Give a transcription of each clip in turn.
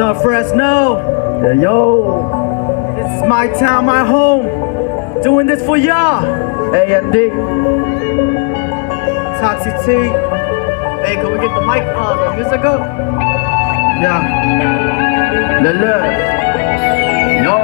up, Fresno? Yeah, yo. This is my town, my home. Doing this for y'all. A&D. Toxic T. Hey, can we get the mic on? The music up? Yeah. Look. Yo.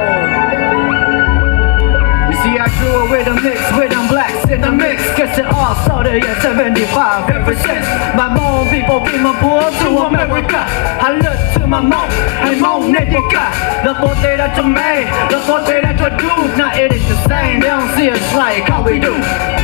You see, I grew up with a mix, with them blacks in the mix. Guess it all started in 75. Ever since my mom people came aboard to America, I look to my mom, hey mom, there you got the thought that you made, the thought that you do. Now it is the same, they don't see us like how we do.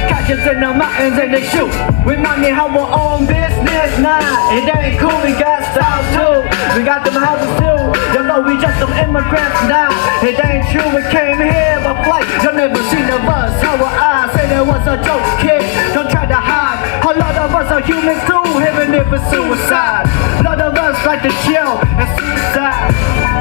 Catches in the mountains and they shoot. Remind me how we're on business. Nah, it ain't cool, we got style too. We got them houses too. You know we just some immigrants now. It ain't true, we came here by flight. You never seen of us, how our eyes say there was a joke, kid. Don't try to hide. A lot of us are humans too, even if it's suicide. A lot of us like to chill and suicide.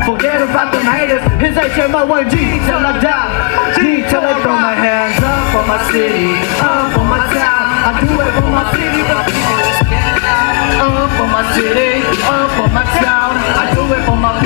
Forget about them haters. His HMO1G till I die. G till I throw my hands up for my city, up for my town. I do it for my city, but people is scared now. Up for my city, up for my town. I do it for my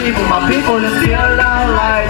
people is still alive. Like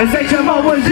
it's HMO1G,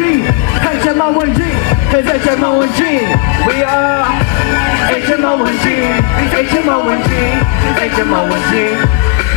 HMO1G, it's HMO1G. We are HMO1G, HMO1G, HMO1G.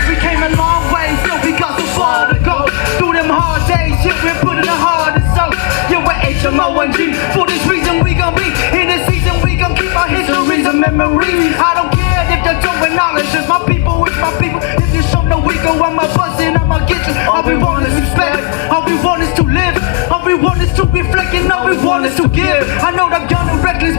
We came a long way, still we got so far to go. Through them hard days, shit we put in the hardest so. Yeah, we're HMO1G. For this reason we gon' be in this season, we gon' keep our histories and memories. I don't care if they're showing knowledge, it's my people, it's my people. If you show no weaker, I'ma bust it, I'ma get you. All we want is respect, all we want is to live, all we want is to reflect, and all we want is to give. I know that I'm young and reckless,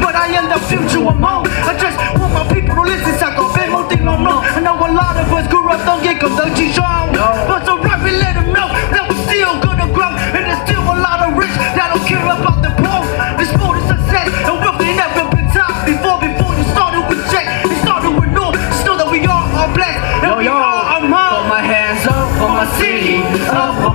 but I am the future, I'm home. I just want my people to listen, I got been more thing on no. I know a lot of us grew up, don't get conducted strong. But so right, we let them know that we're still gonna grow. And there's still a lot of rich that don't care about the poor. This sport is success, and we've never been top before you started with Jack. You started with North, just know that we all are black. And we all are mom. Put my hands up for my city, up for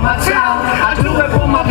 my town. I do it for my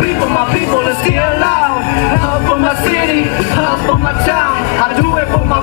people is still loud. Up for my city, up for my town. I do it for my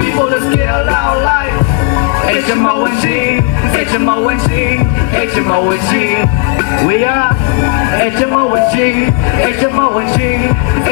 people is still loud. Like HMO1G, HMO1G, HMO1G. We are HMO1G, HMO1G,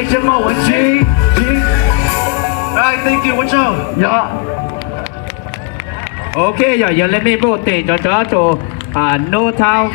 HMO1G. Alright, thank you. What's up? Yeah. Okay, yeah, let me vote. No town.